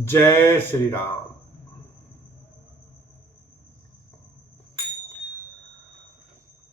जय श्री राम।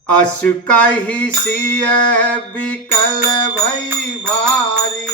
असुकहि सिय बिकल भई भारी,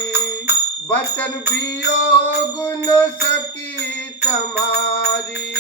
बचन वियोग न सकी तुम्हारी।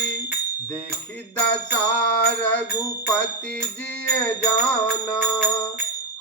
देखी दशा रघुपति जिय जाना,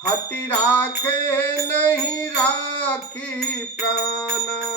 हटि राखे नहीं राखी प्राण।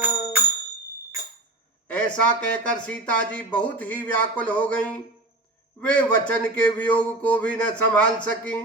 ऐसा कहकर सीता जी बहुत ही व्याकुल हो गईं। वे वचन के वियोग को भी न संभाल सकीं।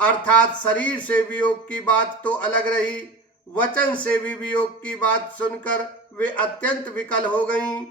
अर्थात शरीर से वियोग की बात तो अलग रही, वचन से भी वियोग की बात सुनकर वे अत्यंत विकल हो गईं।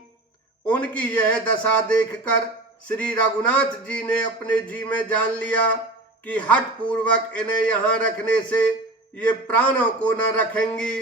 उनकी यह दशा देखकर श्री रघुनाथ जी ने अपने जी में जान लिया कि हठ पूर्वक इन्हें यहाँ रखने से ये प्राणों को न रखेंगी।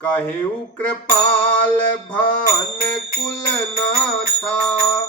कहेउ कृपाल भान कुल नाथा,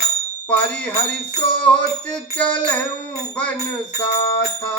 परिहरि सोच चलऊं बन साथा।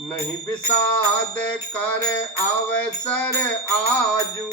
नहीं विषाद कर अवसर आजू,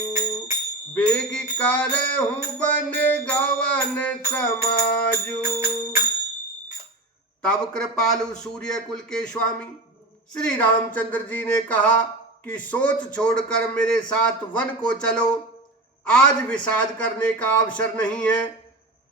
बेग करहूं बन गवन समाजू। तब कृपालु सूर्य कुल के स्वामी श्री रामचंद्र जी ने कहा कि सोच छोड़कर मेरे साथ वन को चलो। आज विषाद करने का अवसर नहीं है,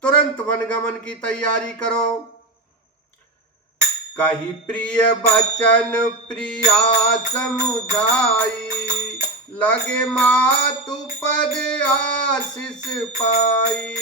तुरंत वनगमन की तैयारी करो। कही प्रिय बचन प्रिया समुझाई, लगे मातु पद आशीष पाई।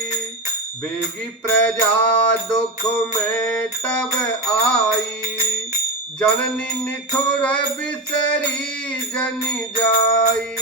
बेगी प्रजा दुख में तब आई, जननी निठुर बिसरी जनी जाई।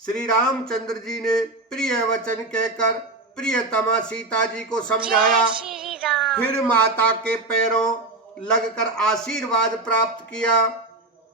श्री रामचंद्र जी ने प्रिय वचन कहकर प्रियतमा सीता जी को समझाया। फिर माता के पैरों लगकर आशीर्वाद प्राप्त किया।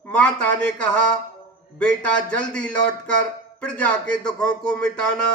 माता ने कहा, बेटा जल्दी लौटकर प्रजा के दुखों को मिटाना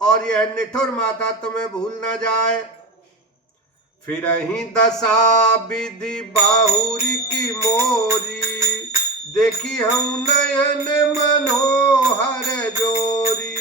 और यह निठुर माता तुम्हें भूल न जाए। फिर ही दशा विधि बाहुरी की मोरी, देखी हम नयन मनोहर जोरी।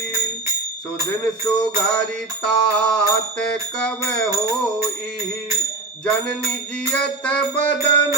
सुदिन सुघरी तात कब होई, जननी जियत बदन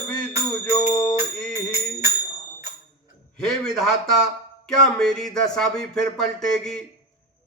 विदु जोई। हे विधाता, क्या मेरी दशा भी फिर पलटेगी?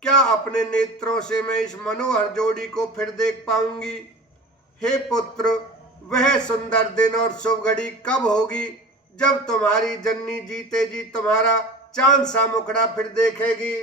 क्या अपने नेत्रों से मैं इस मनोहर जोड़ी को फिर देख पाऊंगी? हे पुत्र, वह सुंदर दिन और शुभ घड़ी कब होगी जब तुम्हारी जननी जीते जी तुम्हारा चांद सा मुखड़ा फिर देखेगी?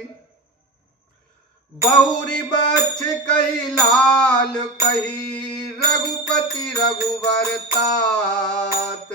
बहुरी बच्छ कही लाल कही, रघुपति रघुवर तात।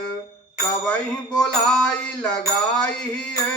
कबही बोलाई लगाई है,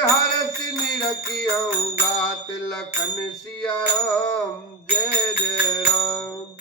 हरस निरखियं गात लखन सिया राम। जय जय राम।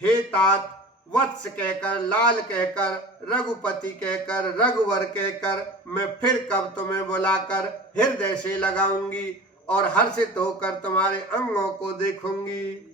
हे तात, वत्स कहकर, लाल कहकर, रघुपति कहकर, रघुवर कहकर मैं फिर कब तुम्हें बुलाकर हृदय से लगाऊंगी और हर्षित होकर तुम्हारे अंगों को देखूंगी।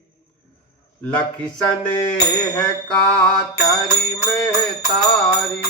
लखी स्नेह कातरी में तारी,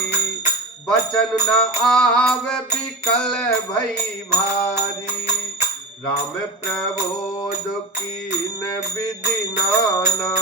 बचन न आवे बिकल भई भारी। राम प्रबोध कीन विधि नाना,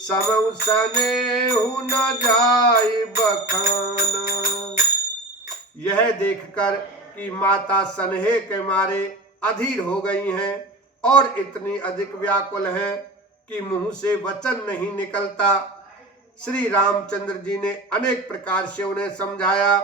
समउ स्नेहु न जाय बखाना। यह देखकर कि माता स्नेह के मारे अधीर हो गई हैं और इतनी अधिक व्याकुल हैं कि मुंह से वचन नहीं निकलता, श्री रामचंद्र जी ने अनेक प्रकार से उन्हें समझाया।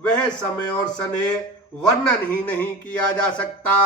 वह समय और स्नेह वर्णन ही नहीं किया जा सकता।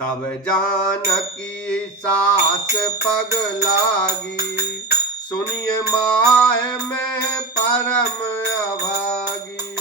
तब जानकी सास पग लागी, सुनिए माय में परम अभागी।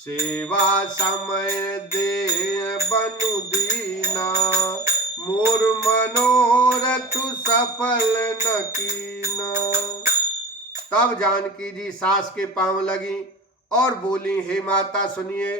सेवा समय दे बनु दीना, मोर मनोरथ सफल न कीना। तब जानकी जी सास के पांव लगी और बोली, हे माता सुनिए,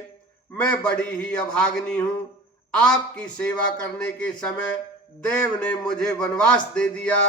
मैं बड़ी ही अभागिनी हूँ। आपकी सेवा करने के समय देव ने मुझे वनवास दे दिया,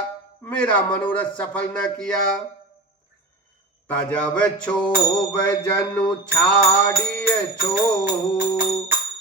मेरा मनोरथ सफल न किया। तजब छोब जनु छाड़िय छोहु,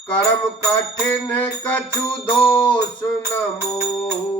कर्म कठिन कछु दोष न मोहु,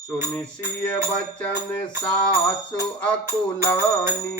सुनिसिय बचन सासु अकुलानी,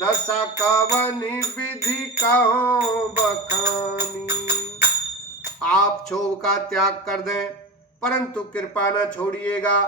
दशा कवनि विधि कहो बखानी। आप क्षोभ का त्याग कर दें, परंतु कृपा न छोड़िएगा।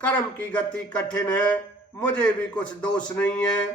कर्म की गति कठिन है, मुझे भी कुछ दोष नहीं है।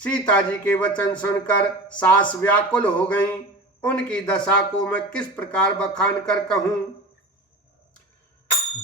सीता जी के वचन सुनकर सास व्याकुल हो गईं। उनकी दशा को मैं किस प्रकार बखान कर कहूं।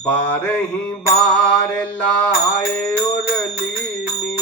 बारही बार लाए उरलीनी,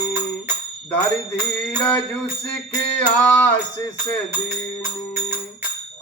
धर धीरज सिख आशीष दीनी,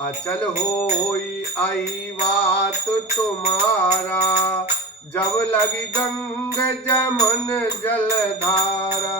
अचल होई आई बात तुम्हारा, जब लगी गंग जमन जलधारा।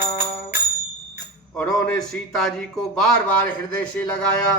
उन्होंने सीता जी को बार बार हृदय से लगाया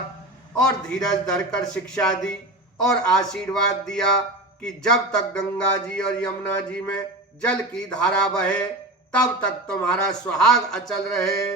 और धीरज धरकर शिक्षा दी और आशीर्वाद दिया कि जब तक गंगा जी और यमुना जी में जल की धारा बहे तब तक तुम्हारा सुहाग अचल रहे।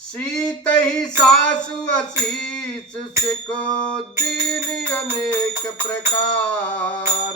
सीत ही सासु आशीष सिको दीन अनेक प्रकार,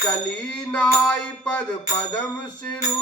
चली नाई पद पदम सिरु,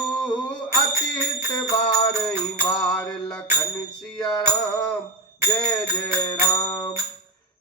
अतिहित बारही बार लखन सिया राम, जय जय राम।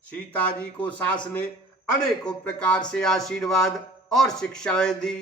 सीता जी को सास ने अनेकों प्रकार से आशीर्वाद और शिक्षाएं दी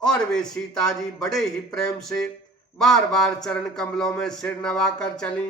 और वे सीता जी बड़े ही प्रेम से बार बार चरण कमलों में सिर नवाकर चली।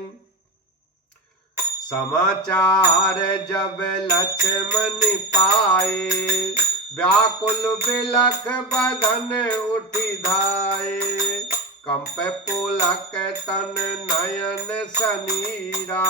समाचार जब लक्ष्मण पाए, व्याकुल बिलख बदन उठी धाये, कंप पुलक तन नयन सनीरा,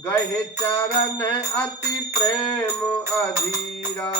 गहे चरण अति प्रेम अधीरा।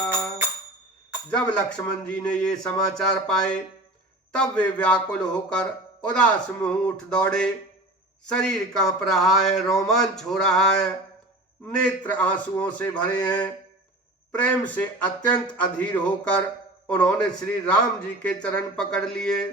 जब लक्ष्मण जी ने ये समाचार पाए तब वे व्याकुल होकर उदास मुंह उठ दौड़े। शरीर कांप रहा है, रोमांच हो रहा है, नेत्र आंसुओं से भरे हैं। प्रेम से अत्यंत अधीर होकर उन्होंने श्री राम जी के चरण पकड़ लिए।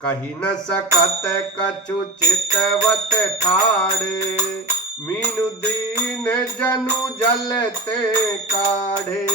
कही न सकत कछु चितवत ठाड़े, मीनु दीन जनु जलते काढ़े,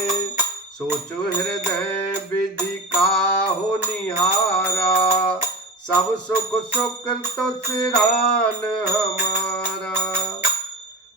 सोचो हृदय विधि काहु निहारा, सब सुख सुख तो सिरान हमारा।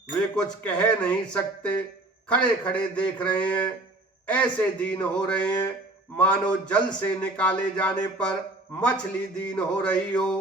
वे कुछ कह नहीं सकते, खड़े खड़े देख रहे हैं। ऐसे दीन हो रहे हैं मानो जल से निकाले जाने पर मछली दीन हो रही हो।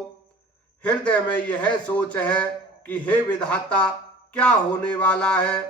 हृदय में यह सोच है कि हे विधाता, क्या होने वाला है,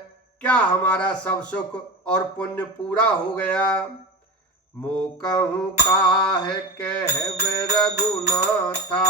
क्या हमारा सब सुख और पुण्य पूरा हो गया। मोकहु काहे कहबे रघुनाथा,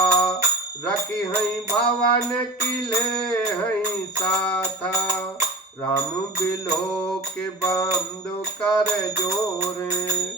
रखी हई भवन किले हई साथा, राम बिलो के बंधु कर जोरे,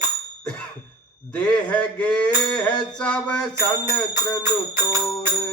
देह गेह सब सन तृण तोरे।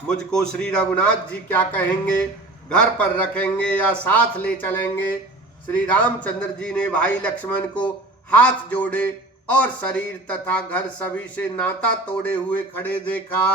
मुझको श्री रघुनाथ जी क्या कहेंगे, घर पर रखेंगे या साथ ले चलेंगे। श्री रामचंद्र जी ने भाई लक्ष्मण को हाथ जोड़े और शरीर तथा घर सभी से नाता तोड़े हुए खड़े देखा।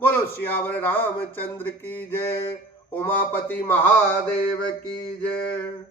बोलो सियावर रामचंद्र की जय, उमापति महादेव की जय।